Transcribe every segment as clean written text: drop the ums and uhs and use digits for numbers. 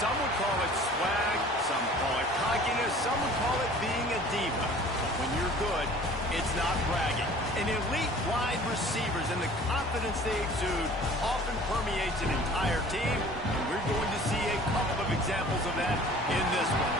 Some would call it swag, some call it cockiness, some would call it being a diva. But when you're good, it's not bragging. An elite wide receivers and the confidence they exude often permeates an entire team, and we're going to see a couple of examples of that in this one.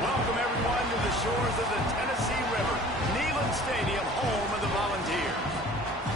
Welcome, everyone, to the shores of the Tennessee River, Neyland Stadium, home of the Volunteers.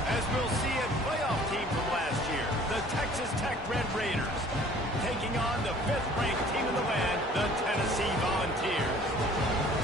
As we'll see a playoff team from last year, the Texas Tech Red Raiders, taking on the 5th-ranked team in the land, the Tennessee Volunteers.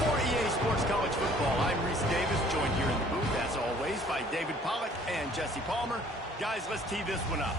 For EA Sports College Football, I'm Reese Davis, joined here in the booth, as always, by David Pollack and Jesse Palmer. Guys, let's tee this one up.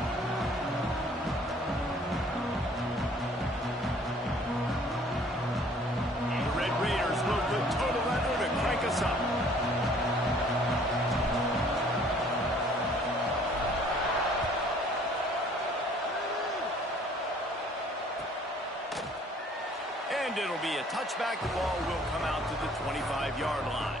And it'll be a touchback. The ball will come out to the 25-yard line.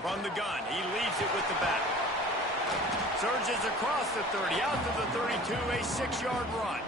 From the gun, he leaves it with the back. Surges across the 30, out to the 32, a 6-yard run.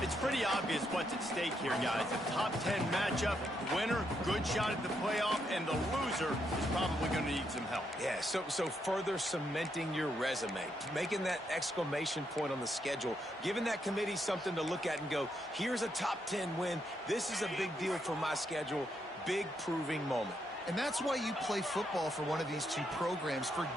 It's pretty obvious what's at stake here, guys. A top 10 matchup, winner, good shot at the playoff, and the loser is probably going to need some help. Yeah, so further cementing your resume, making that exclamation point on the schedule, giving that committee something to look at and go, here's a top 10 win. This is a big deal for my schedule. Big proving moment. And that's why you play football for one of these two programs, for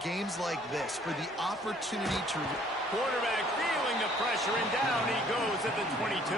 games like this, for the opportunity to... Quarterback feeling the pressure, and down he goes at the 22.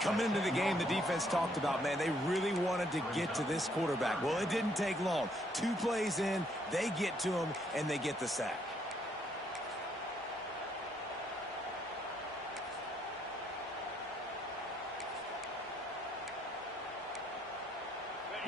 Coming into the game, the defense talked about, man, they really wanted to get to this quarterback. Well, it didn't take long. 2 plays in, they get to him, and they get the sack.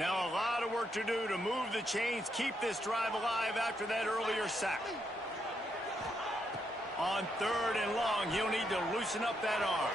Now a lot of work to do to move the chains, keep this drive alive after that earlier sack. On 3rd and long, he'll need to loosen up that arm.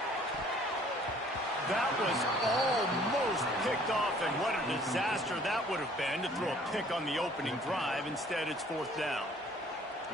That was almost picked off, and what a disaster that would have been to throw a pick on the opening drive. Instead, it's 4th down.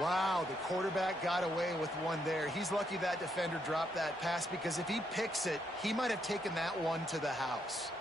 Wow, the quarterback got away with one there. He's lucky that defender dropped that pass, because if he picks it, he might have taken that one to the house.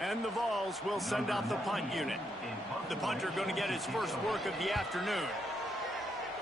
And the Vols will send out the punt unit. The punter going to get his first work of the afternoon.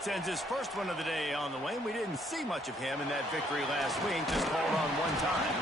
Sends his first one of the day on the way, and we didn't see much of him in that victory last week, just called on one time.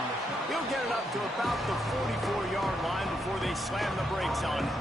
He'll get it up to about the 44-yard line before they slam the brakes on him.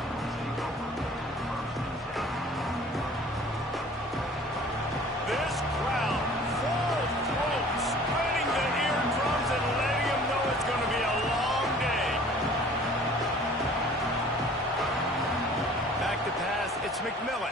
This crowd, full throat, spreading the eardrums and letting him know it's going to be a long day. Back to pass, it's McMillan.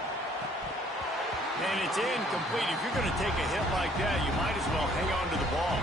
And it's incomplete. If you're going to take a hit like that, you might as well hang on to the ball.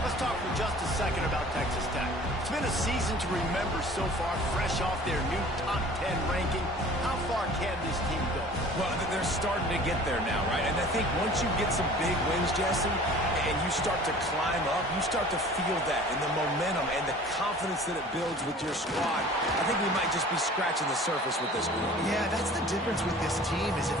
Let's talk for just a second about Texas Tech. It's been a season to remember so far, fresh off their new top 10 ranking. How far can this team go? Well, they're starting to get there now, right? And I think once you get some big wins, Jesse, and you start to climb up, you start to feel that and the momentum and the confidence that it builds with your squad. I think we might just be scratching the surface with this group. Yeah, that's the difference with this team, is it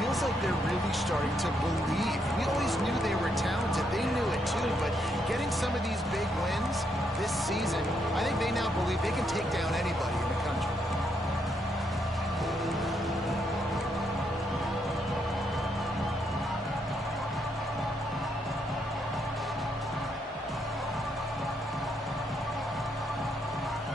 feels like they're really starting to believe. We always knew they were talented. They knew it too, but getting some of these big wins this season, I think they now believe they can take down anybody in the country.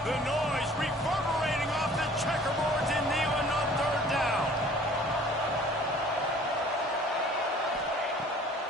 The noise reverberating off the checkerboards in Neyland on 3rd down.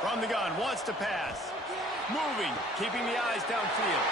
From the gun, wants to pass. Moving, keeping the eyes downfield.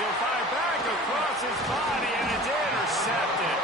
He'll fire back across his body, and it's intercepted.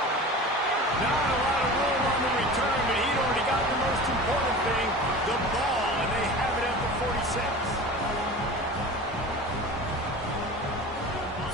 Not a lot of room on the return, but he'd already got the most important thing, the ball, and they have it at the 46.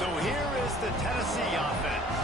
So here is the Tennessee offense.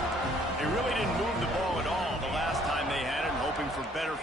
They really didn't move the ball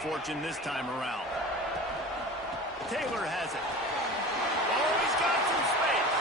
fortune this time around. Taylor has it. Oh, he's got some space.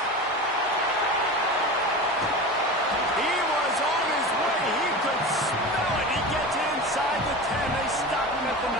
He was on his way. He could smell it. He gets inside the 10. They stop him at the 9.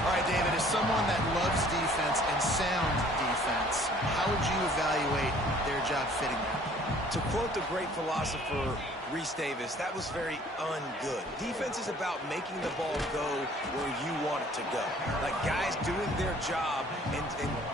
All right, David, as someone that loves defense and sound defense, how would you evaluate their job fitting that? To quote the great philosopher Reese Davis, that was very ungood. Defense is about making the ball go where you want it to go. Like guys doing their job and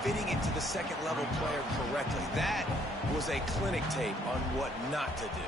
fitting it to the second-level player correctly. That was a clinic tape on what not to do.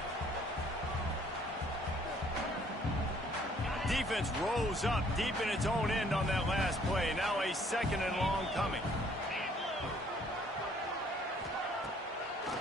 Defense rose up deep in its own end on that last play. Now a 2nd and long coming.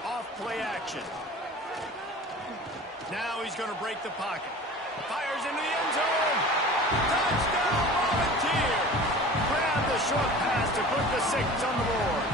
Off play action. Now he's going to break the pocket. Fires into the end zone. Touchdown, Volunteers. Grab the short pass to put the 6 on the board.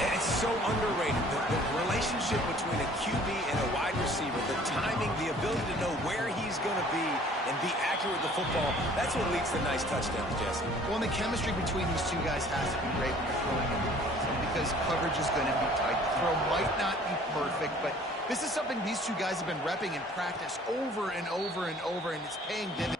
And it's so underrated. The relationship between a QB and a wide receiver, the timing, the ability to know where he's going to be and be accurate with the football, that's what leads to nice touchdowns, Jesse. Well, and the chemistry between these two guys has to be great when you're throwing in the zone because coverage is going to be tight. The throw might not be perfect, but this is something these two guys have been repping in practice over and over and over, and it's paying dividends.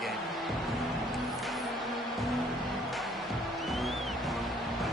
Game.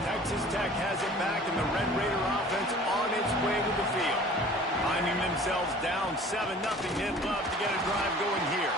Texas Tech has it back, and the Red Raider offense on its way to the field. Finding themselves down 7-0, they'd love to get a drive going here.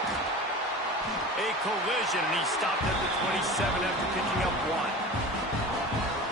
A collision, and he stopped at the 27 after picking up 1.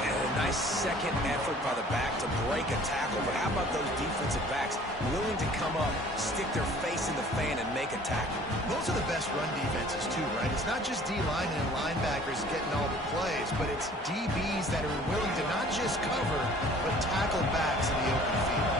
And a nice second effort by the back to break a tackle. But how about those defensive backs willing to come up, stick their face in the fan, and make a tackle? Those are the best run defenses, too, right? It's not just D-linemen and linebackers getting all the plays, but it's DBs that are willing to not just cover, but tackle backs in the open field.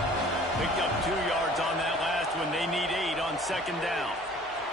Picked up 2 yards on that last one. They need 8 on 2nd down.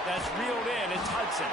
That's reeled in. It's Hudson.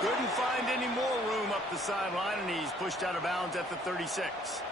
Couldn't find any more room up the sideline, and he's pushed out of bounds at the 36.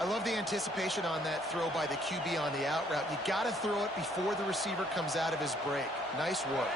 I love the anticipation on that throw by the QB on the out route. You got to throw it before the receiver comes out of his break. Nice work.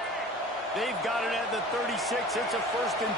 They've got it at the 36. It's a 1st and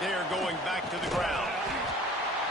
10. They're going back to the ground.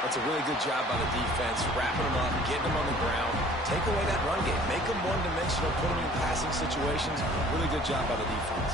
That's a really good job by the defense, wrapping them up, getting them on the ground. Take away that run game. Make them one-dimensional, put them in passing situations. Really good job by the defense.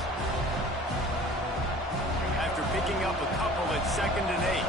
After picking up a couple at 2nd and 8.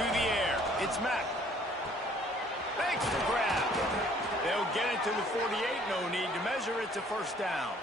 To the air. It's Mack. Makes the grab. They'll get it to the 48. No need to measure. It's a 1st down.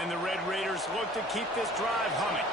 And the Red Raiders look to keep this drive humming.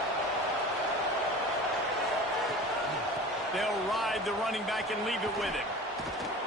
They'll ride the running back and leave it with him.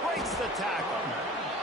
Breaks the tackle.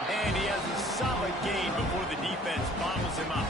And he has a solid gain before the defense bottles him up.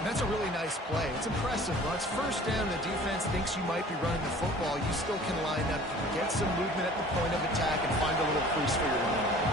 And that's a really nice play. It's impressive. Once 1st down, the defense thinks you might be running the football. You still can line up, get some movement at the point of attack, and find a little crease for your running back.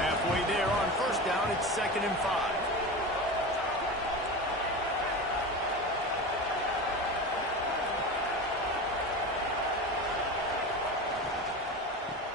Halfway there on 1st down, it's 2nd and 5.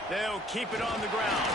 They'll keep it on the ground.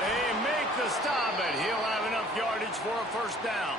They make the stop, but he'll have enough yardage for a 1st down.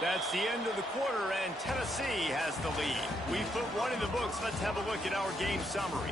That's the end of the quarter, and Tennessee has the lead. We put 1 in the books. Let's have a look at our game summary.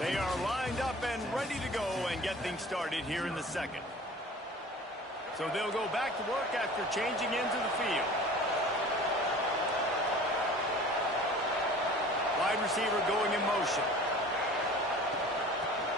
They are lined up and ready to go and get things started here in the 2nd. So they'll go back to work after changing into the field. Wide receiver going in motion.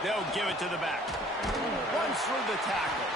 They'll give it to the back. Runs through the tackle.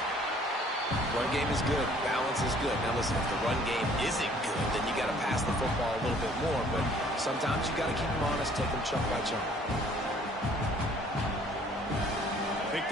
Run game is good. Balance is good. Now listen, if the run game isn't good, then you got to pass the football a little bit more. But sometimes you got to keep them honest, take them chunk by chunk.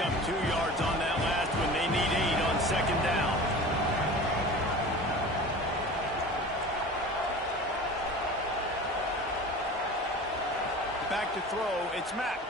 up 2 yards on that last one. They need 8 on second down. Back to throw, it's Mack.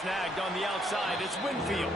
Snagged on the outside, it's Winfield.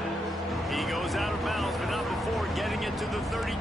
He goes out of bounds, but not before getting it to the 32.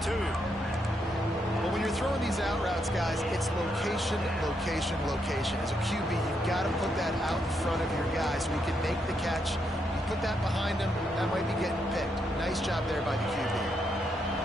Well, when you're throwing these out routes, guys, it's location, location, location. As a QB, you've got to put that out in front of your guy so he can make the catch. You put that behind him, that might be getting picked. Nice job there by the QB.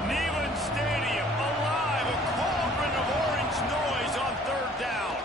Neyland Stadium, alive, a cauldron of orange noise on third down.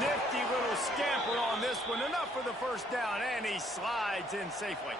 Nifty little scamper on this one, enough for the first down, and he slides in safely.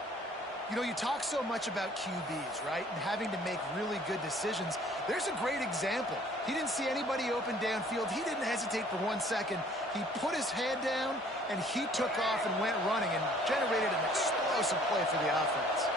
You know, you talk so much about QBs, right, and having to make really good decisions. There's a great example. He didn't see anybody open downfield. He didn't hesitate for 1 second. He put his head down, and he took off and went running and generated an explosive play for the offense.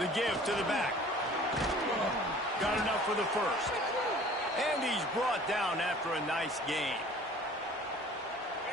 The give to the back. Got enough for the first. And he's brought down after a nice gain.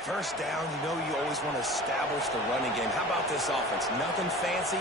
First down, you know you always want to establish the running game. How about this offense? Nothing fancy.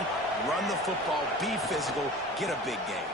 Run the football, be physical, get a big game.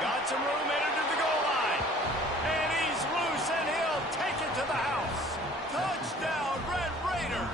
Got some room, headed to the goal line. And he's loose, and he'll take it to the house. Touchdown, Red Raiders.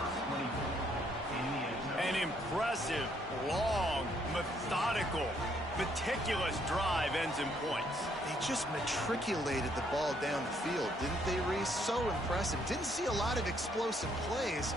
An impressive, long, methodical, meticulous drive ends in points. They just matriculated the ball down the field, didn't they, Reese? So impressive. Didn't see a lot of explosive plays,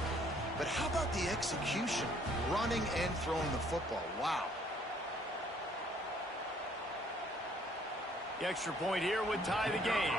but how about the execution? Running and throwing the football. Wow. The extra point here would tie the game.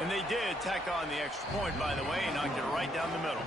And they did tack on the extra point, by the way, and knocked it right down the middle.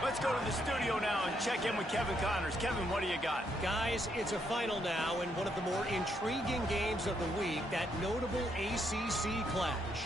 Let's go to the studio now and check in with Kevin Connors. Kevin, what do you got? Guys, it's a final now in one of the more intriguing games of the week, that notable ACC clash.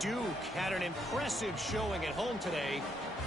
Duke had an impressive showing at home today,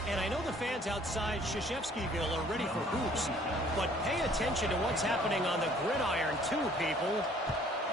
and I know the fans outside Krzyzewskiville are ready for hoops, but pay attention to what's happening on the gridiron too, people.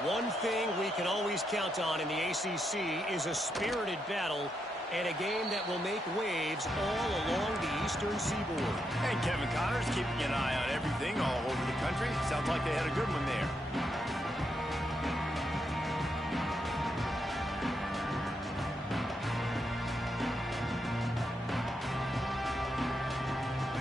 One thing we can always count on in the ACC is a spirited battle and a game that will make waves all along the eastern seaboard. And Kevin Connors keeping an eye on everything all over the country. Sounds like they had a good one there.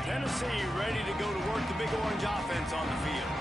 Tennessee ready to go to work the Big Orange offense on the field.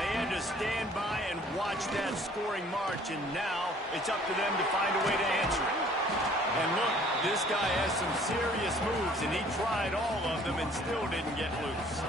They had to stand by and watch that scoring march, and now it's up to them to find a way to answer it. And look, this guy has some serious moves, and he tried all of them and still didn't get loose.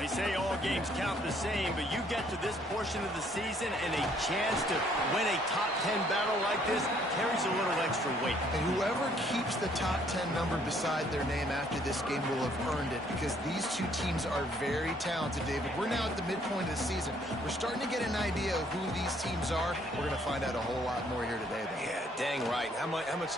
They say all games count the same, but you get to this portion of the season and a chance to win a top 10 battle like this carries a little extra weight. And whoever keeps the top 10 number beside their name after this game will have earned it, because these two teams are very talented, David. We're now at the midpoint of the season. We're starting to get an idea of who these teams are. We're going to find out a whole lot more here today, though. Yeah, dang right. How much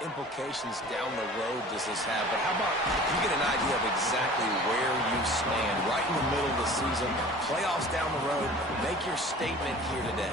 implications down the road does this have? But how about you get an idea of exactly where you stand right in the middle of the season, playoffs down the road, make your statement here today.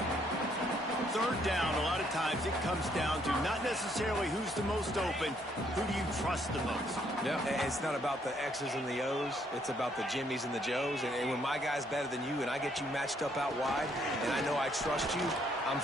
Third down, a lot of times it comes down to not necessarily who's the most open, who do you trust the most? Yeah, it's not about the X's and the O's, it's about the Jimmys and the Joes, and when my guy's better than you and I get you matched up out wide, and I know I trust you, I'm...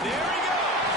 There he goes!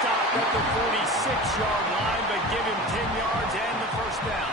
Stopped at the 46-yard line, but give him 10 yards and the first down.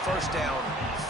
First down,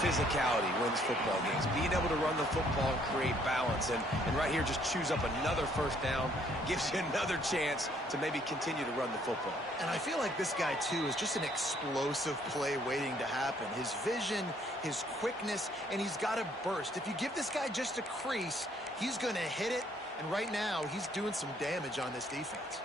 physicality wins football games. Being able to run the football and create balance. And right here, just choose up another first down. Gives you another chance to maybe continue to run the football. And I feel like this guy, too, is just an explosive play waiting to happen. His vision, his quickness, and he's got a burst. If you give this guy just a crease, he's going to hit it. And right now, he's doing some damage on this defense.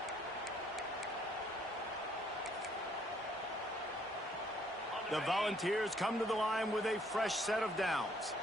The Volunteers come to the line with a fresh set of downs.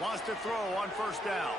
Wants to throw on first down.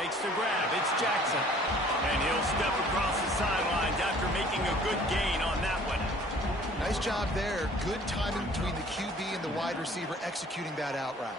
Makes the grab. It's Jackson. And he'll step across the sidelines after making a good gain on that one. Nice job there. Good timing between the QB and the wide receiver executing that out route.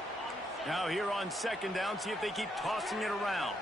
Now here on second down, see if they keep tossing it around.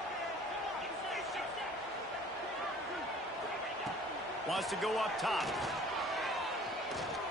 Wants to go up top.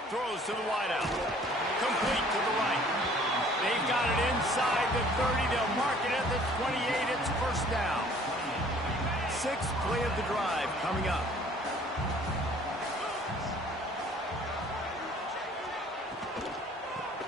Throws to the wideout. Complete to the right. They've got it inside the 30. They'll mark it at the 28. It's first down. Sixth play of the drive coming up.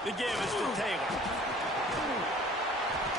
The give is to Taylor.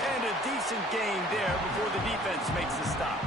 And a decent gain there before the defense makes the stop.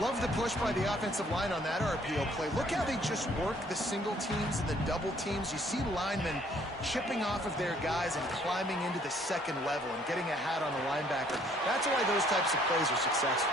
Love the push by the offensive line on that RPO play. Look how they just work the single teams and the double teams. You see linemen chipping off of their guys and climbing into the second level and getting a hat on the linebacker. That's why those types of plays are successful.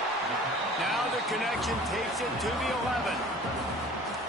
Now the connection takes it to the 11.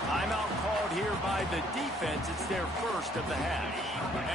Timeout called here by the defense. It's their first of the half.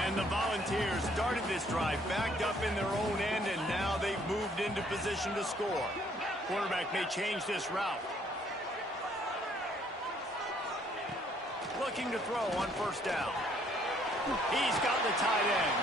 And the Volunteers started this drive backed up in their own end, and now they've moved into position to score. Quarterback may change this route. Looking to throw on first down. He's got the tight end.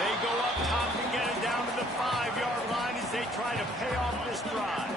They go up top and get it down to the 5-yard line as they try to pay off this drive.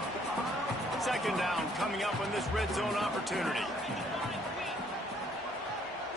Second down coming up on this red zone opportunity.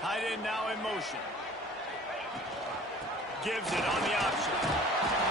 Tight end now in motion. Gives it on the option.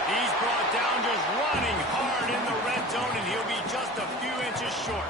He's brought down just running hard in the red zone, and he'll be just a few inches short.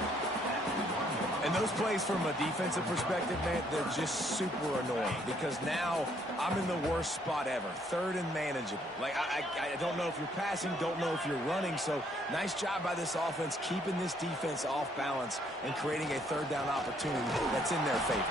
And those plays from a defensive perspective, man, they're just super annoying because now I'm in the worst spot ever. Third and manageable. Like, I don't know if you're passing, don't know if you're running. So nice job by this offense keeping this defense off balance and creating a third down opportunity that's in their favor.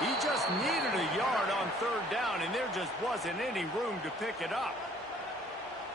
He just needed a yard on third down, and there just wasn't any room to pick it up.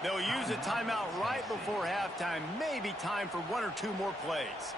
They'll use a timeout right before halftime. Maybe time for one or two more plays.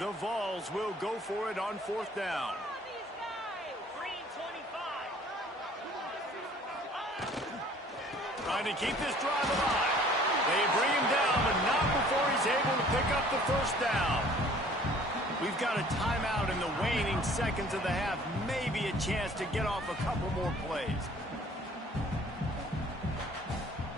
The Vols will go for it on fourth down. Trying to keep this drive alive. They bring him down, but not before he's able to pick up the first down. We've got a timeout in the waning seconds of the half. Maybe a chance to get off a couple more plays.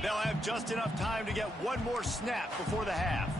They'll have just enough time to get one more snap before the half.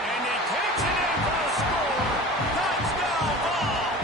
And he takes it in for a score. Touchdown ball.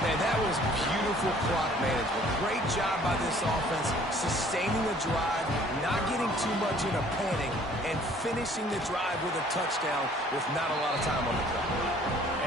Man, that was beautiful clock management. Great job by this offense, sustaining the drive, not getting too much in a panic, and finishing the drive with a touchdown with not a lot of time on the clock.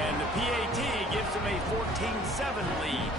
And the PAT gives them a 14-7 lead.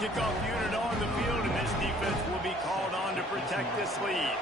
Kickoff unit on the field, and this defense will be called on to protect this lead.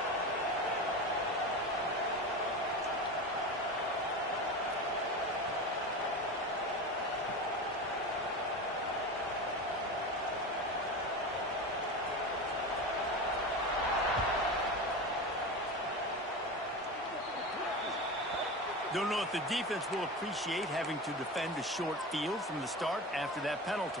Don't know if the defense will appreciate having to defend a short field from the start after that penalty.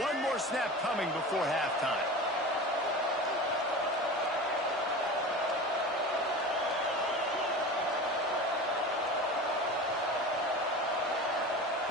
One more snap coming before halftime.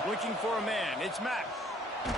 Looking for a man. It's Mack. Can't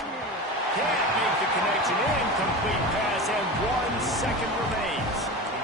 make the connection. Incomplete pass, and 1 second remains.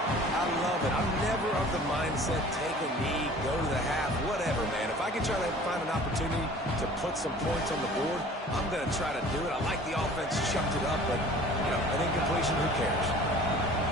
I love it. I'm never of the mindset, take a knee, go to the half, whatever, man. If I can try to find an opportunity to put some points on the board, I'm going to try to do it. I like the offense chucked it up, but, you know, an incompletion, who cares?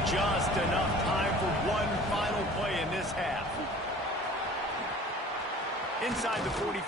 Just enough time for one final play in this half. Inside the 45.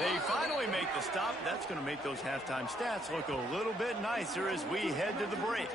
They finally make the stop. That's going to make those halftime stats look a little bit nicer as we head to the break.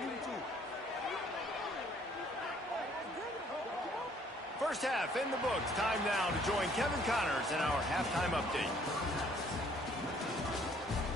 First half in the books. Time now to join Kevin Connors in our halftime update.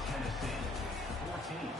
Tennessee 14,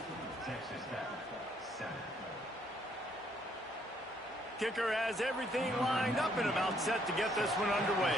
Texas Tech 7. Kicker has everything lined up and about set to get this one underway.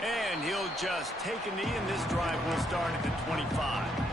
And he'll just take a knee, and this drive will start at the 25.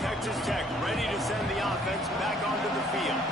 Texas Tech ready to send the offense back onto the field.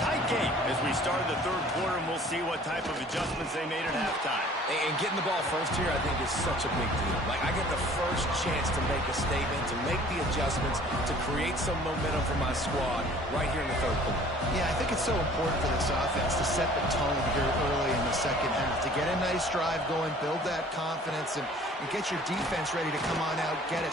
Tight game as we start the third quarter, and we'll see what type of adjustments they made at halftime. And getting the ball first here, I think, is such a big deal. Like, I get the first chance to make a statement, to make the adjustments, to create some momentum for my squad right here in the third quarter. Yeah, I think it's so important for this offense to set the tone here early in the second half, to get a nice drive going, build that confidence, and get your defense ready to come on out, get a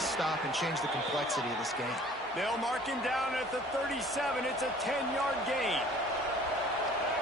stop, and change the complexity of this game. They'll mark him down at the 37. It's a 10-yard gain.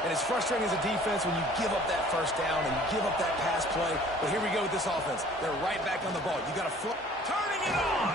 And it's frustrating as a defense when you give up that first down and you give up that pass play. But here we go with this offense. They're right back on the ball. You got to flip. Turning it on.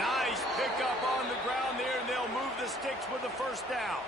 Nice pickup on the ground there, and they'll move the sticks with the first down.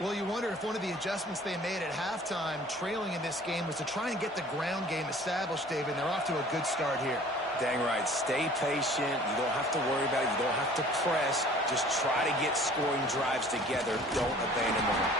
Well, you wonder if one of the adjustments they made at halftime, trailing in this game, was to try and get the ground game established, David. They're off to a good start here. Dang right. Stay patient. You don't have to worry about it. You don't have to press. Just try to get scoring drives together. Don't abandon the run.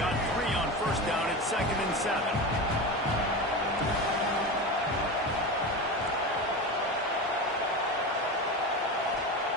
Got 3 on first down at 2nd and 7.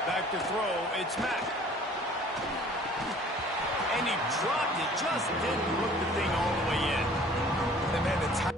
Back to throw, it's Mack. And he dropped it, just didn't hook the thing all the way in. And man, the time.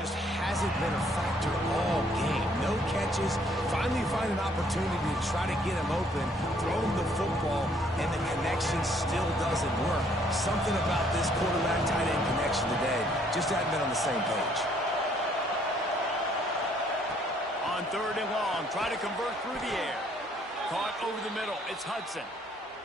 Just hasn't been a factor all game. No catches. Finally find an opportunity to try to get him open, throw him the football, and the connection still doesn't work. Something about this quarterback-tight end connection today just hasn't been on the same page. On 3rd and long, try to convert through the air. Caught over the middle, it's Hudson.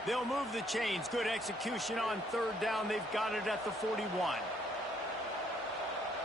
They'll move the chains. Good execution on 3rd down. They've got it at the 41.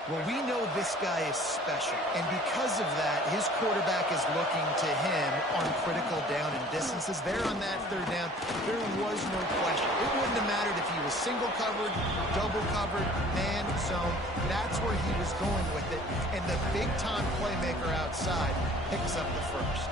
Well, we know this guy is special, and because of that, his quarterback is looking to him on critical down and distances. There on that 3rd down, there was no question. It wouldn't have mattered if he was single covered, double covered, man, zone. That's where he was going with it, and the big-time playmaker outside picks up the first.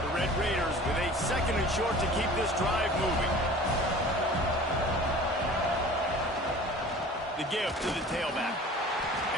The Red Raiders with a 2nd and short to keep this drive moving. The give to the tailback.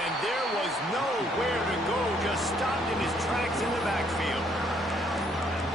And there was nowhere to go, just stopped in his tracks in the backfield.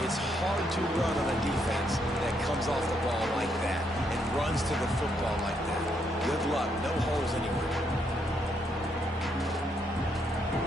It's hard to run on a defense that comes off the ball like that and runs to the football like that. Good luck. No holes anywhere.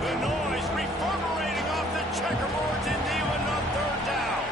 The noise reverberating off the checkerboards in Neyland on 3rd down.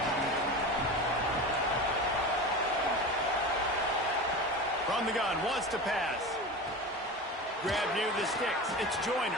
From the gun, wants to pass. Grab near the sticks. It's Joyner.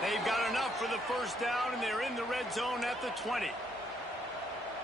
They've got enough for the first down, and they're in the red zone at the 20.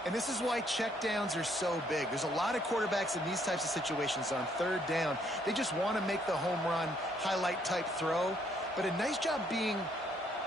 And this is why checkdowns are so big. There's a lot of quarterbacks in these types of situations on third down. They just want to make the home run, highlight-type throw. But a nice job being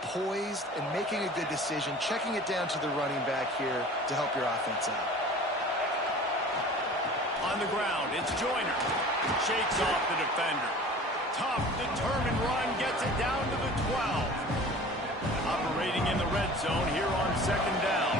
poised and making a good decision, checking it down to the running back here to help your offense out. On the ground, it's Joyner. Shakes off the defender. Tough, determined run, gets it down to the 12. Operating in the red zone here on second down.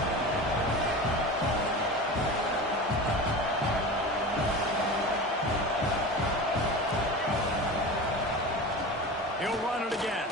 He'll run it again.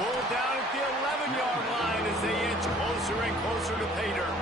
Pulled down at the 11-yard line as they inch closer and closer to pay dirt.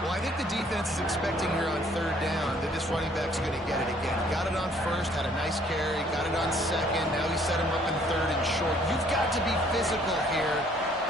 Well, I think the defense is expecting here on third down that this running back's going to get it again. Got it on first, had a nice carry, got it on second. Now he set him up in third and short. You've got to be physical here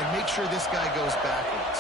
and make sure this guy goes backwards.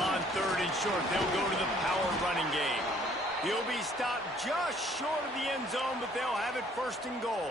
On third and short, they'll go to the power running game. He'll be stopped just short of the end zone, but they'll have it first and goal.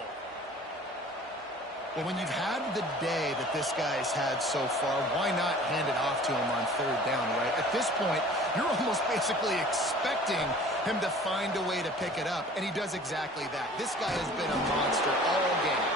Well, when you've had the day that this guy's had so far, why not hand it off to him on third down, right? At this point, you're almost basically expecting him to find a way to pick it up, and he does exactly that. This guy has been a monster all game.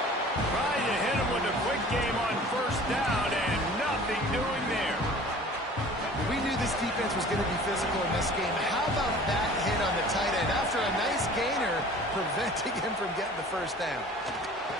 Trying to hit him with a quick game on first down, and nothing doing there. We knew this defense was going to be physical in this game. How about that hit on the tight end after a nice gainer preventing him from getting the first down?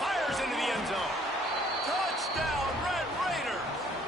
Fires into the end zone. Touchdown, Red Raider.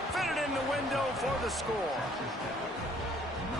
Fitted in the window for the score.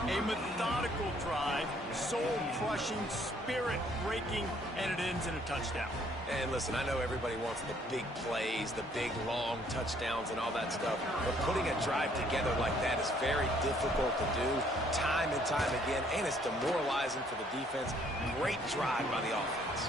A methodical drive, soul-crushing, spirit-breaking, and it ends in a touchdown. And listen, I know everybody wants the big plays, the big, long touchdowns and all that stuff, but putting a drive together like that is very difficult to do time and time again, and it's demoralizing for the defense. Great drive by the offense.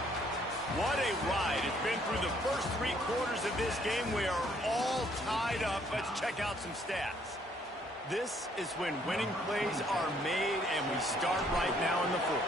What a ride. It's been through the first 3 quarters of this game. We are all tied up. Let's check out some stats. This is when winning plays are made, and we start right now in the fourth.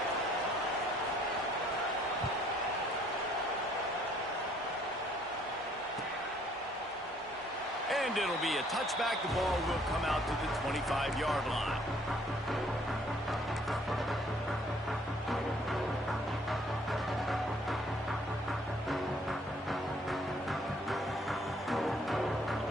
And it'll be a touchback. The ball will come out to the 25-yard line.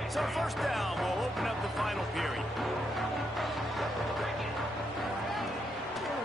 So first down, we'll open up the final period.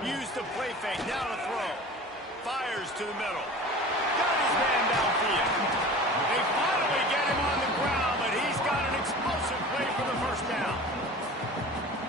Used the play fake, now to throw. Fires to the middle. Got his man downfield. They finally get him on the ground, but he's got an explosive play for the first down.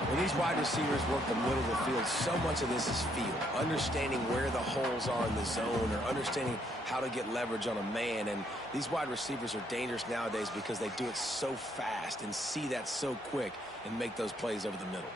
When these wide receivers work the middle of the field, so much of this is feel. Understanding where the holes are in the zone or understanding how to get leverage on a man. And these wide receivers are dangerous nowadays because they do it so fast and see that so quick and make those plays over the middle.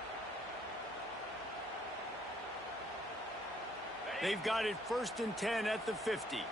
They've got it 1st and 10 at the 50.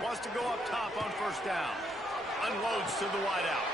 Wants to go up top on first down. Unloads to the wideout.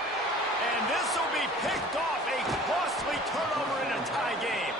And this will be picked off. A costly turnover in a tie game.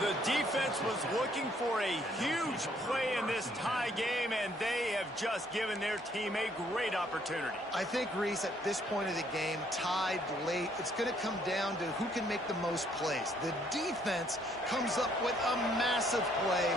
The defense was looking for a huge play in this tie game, and they have just given their team a great opportunity. I think, Reese, at this point of the game, tied late, it's going to come down to who can make the most plays. The defense comes up with a massive play,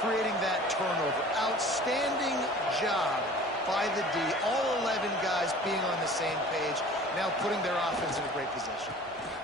creating that turnover. Outstanding job by the D. All 11 guys being on the same page, now putting their offense in a great position.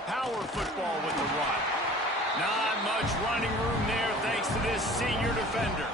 Power football with the run. Not much running room there thanks to this senior defender.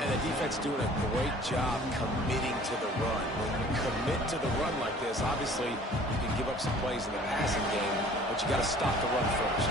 And the defense doing a great job committing to the run. When you commit to the run like this, obviously you can give up some plays in the passing game, but you got to stop the run first.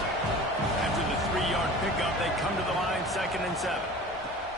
After the 3-yard pickup, they come to the line 2nd and 7.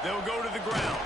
They'll go to the ground.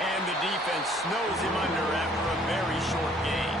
And the defense snows him under after a very short game.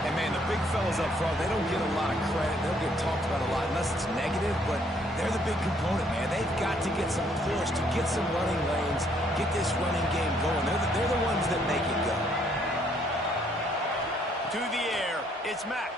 And, man, the big fellas up front, they don't get a lot of credit. They don't get talked about a lot unless it's negative, but they're the big component, man. They've got to get some push, to get some running lanes, get this running game going. They're the ones that make it go. To the air, it's Mack.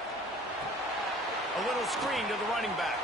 A little screen to the running back.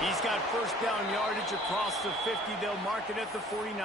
He's got first down yardage across the 50. They'll mark it at the 49.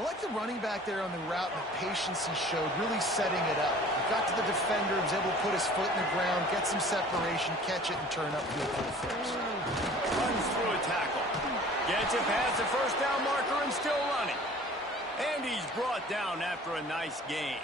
I like the running back there on the route and the patience he showed, really setting it up. He got to the defender, was able to put his foot in the ground, get some separation, catch it, and turn upfield for the first. Runs through a tackle. Gets it past the first down marker and still running. And he's brought down after a nice gain.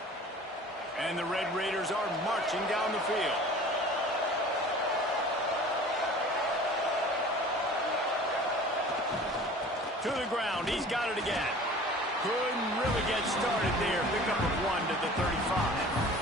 And the Red Raiders are marching down the field. To the ground. He's got it again. Couldn't really get started there. Pick up of 1 to the 35.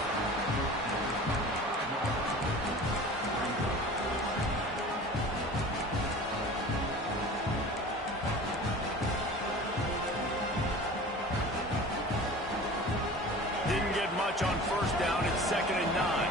On first down, it's 2nd and 9.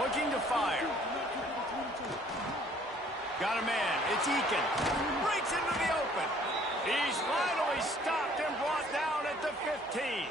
Looking to fire. Got a man. It's Eakin. Breaks into the open. He's finally stopped and brought down at the 15.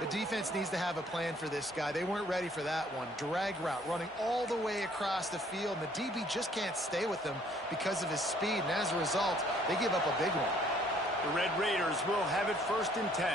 The defense needs to have a plan for this guy. They weren't ready for that one. Drag route running all the way across the field, and the DB just can't stay with him because of his speed, and as a result, they give up a big one. The Red Raiders will have it 1st and 10.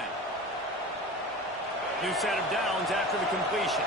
New set of downs after the completion.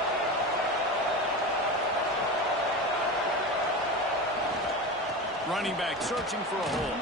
Running back searching for a hole.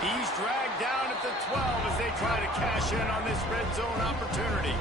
He's dragged down at the 12 as they try to cash in on this red zone opportunity.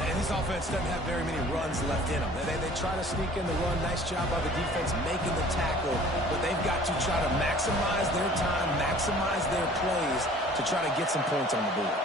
And this offense doesn't have very many runs left in them. They try to sneak in the run. Nice job by the defense making the tackle. But they've got to try to maximize their time, maximize their plays to try to get some points on the board.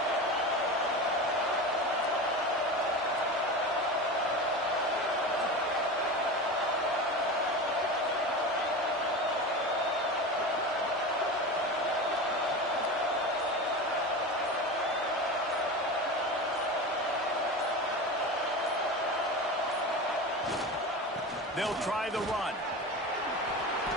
They'll try the run.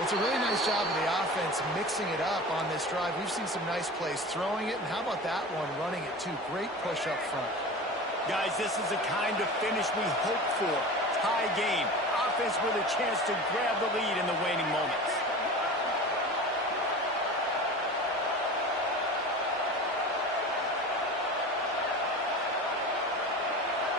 It's a really nice job of the offense mixing it up on this drive. We've seen some nice plays throwing it, and how about that one running it too? Great push up front. Guys, this is the kind of finish we hope for. Tie game. Offense with a chance to grab the lead in the waning moments.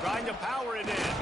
Trying to power it in.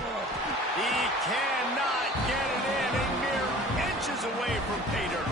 He cannot get it in. A mere inches away from Pater.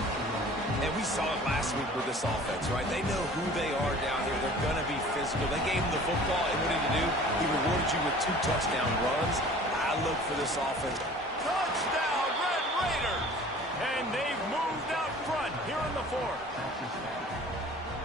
And we saw it last week with this offense, right? They know who they are down here. They're going to be physical. They gave him the football, and what did he do? He rewarded you with 2 touchdown runs. I look for this offense. Touchdown, Red Raiders! And they've moved out front here in the 4th.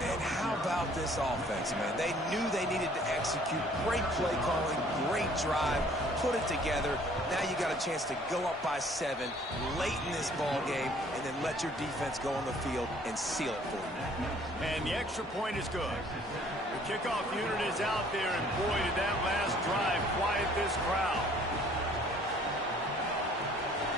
And how about this offense, man? They knew they needed to execute. Great play calling, great drive, put it together. Now you got a chance to go up by 7 late in this ball game and then let your defense go on the field and seal it for you. And the extra point is good. The kickoff unit is out there, and boy, did that last drive quiet this crowd.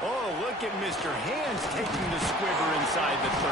Oh, look at Mr. Hands taking the squiver inside the 30.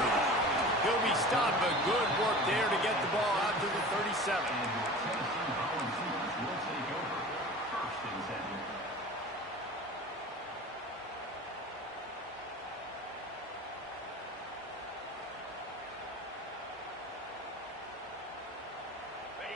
He'll be stopped, but good work there to get the ball out to the 37.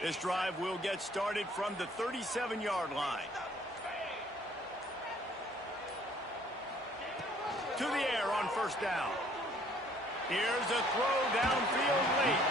This drive will get started from the 37-yard line. To the air on first down. Here's a throw downfield late.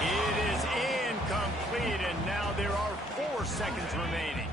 It is incomplete, and now there are 4 seconds remaining.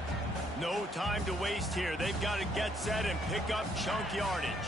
No time to waste here. They've got to get set and pick up chunk yardage.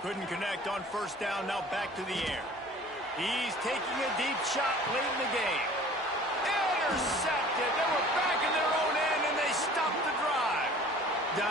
Couldn't connect on first down, now back to the air. He's taking a deep shot late in the game. Intercepted. They were back in their own end, and they stopped the drive.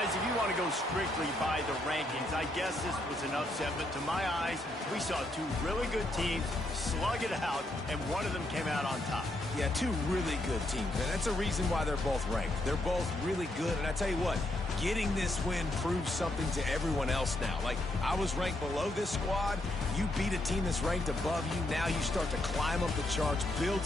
Guys, if you want to go strictly by the rankings, I guess this was an upset, but to my eyes, we saw two really good teams slug it out, and one of them came out on top. Yeah, two really good teams, and that's a reason why they're both ranked. They're both really good, and I tell you what, getting this win proves something to everyone else now. Like, I was ranked below this squad. You beat a team that's ranked above you. Now you start to climb up the charts, build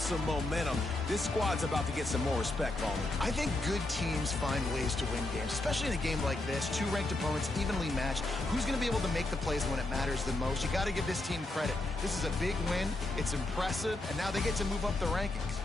some momentum. This squad's about to get some more respect, Ballman. I think good teams find ways to win games, especially in a game like this. Two ranked opponents, evenly matched. Who's going to be able to make the plays when it matters the most? You got to give this team credit. This is a big win. It's impressive, and now they get to move up the rankings.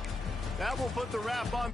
That will put the wrap on.